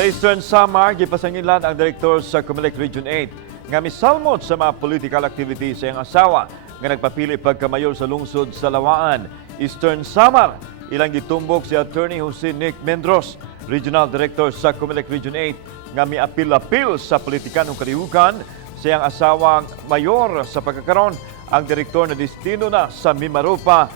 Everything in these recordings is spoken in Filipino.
Sa Eastern Samar, gipasangilan ang direktor sa Comelec Region 8 nga misalmot sa mga political activities sa iyang asawa nga nagpapili pagkamayor sa lungsod sa Lawaan, Eastern Samar. Ilang gitumbok si Attorney Jose Nick Mendros, Regional Director sa Comelec Region 8 nga miapil-apil sa politikanong kalihukan sa iyang asawang mayor sa pagkakaroon ang direktor na destino na sa Mimaropa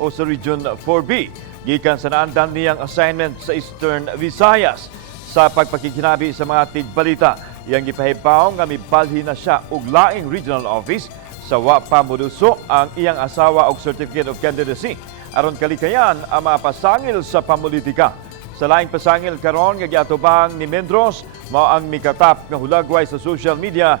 o sa Region 4B. Gikan sa naandan niyang assignment sa Eastern Visayas. Sa pagpakikinabi sa mga tigbalita, iyang gipahibaw nga mibalhi na siya og laing regional office sa wa pa moduso ang iyang asawa og certificate of candidacy aron kalikayan ang mga pasangil sa pamulitika. Sa laing pasangil karon nga giatubang ni Mendros mao ang mikatap nga hulagway sa social media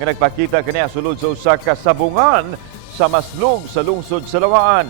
nga nagpakita kaniya sulod sa usa ka sabungan sa maslog sa lungsod sa Lawaan.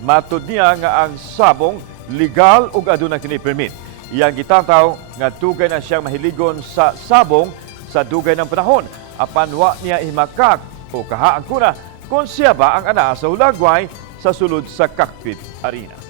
Matud niya nga ang sabong legal ug aduna kini permit. Iyang gitataw nga dugay na siyang mahiligon sa sabong sa dugay ng panahon apan wa niya himakak o kahaang kuna kung siya ba ang ana sa hulagway sa sulod sa cockpit arena.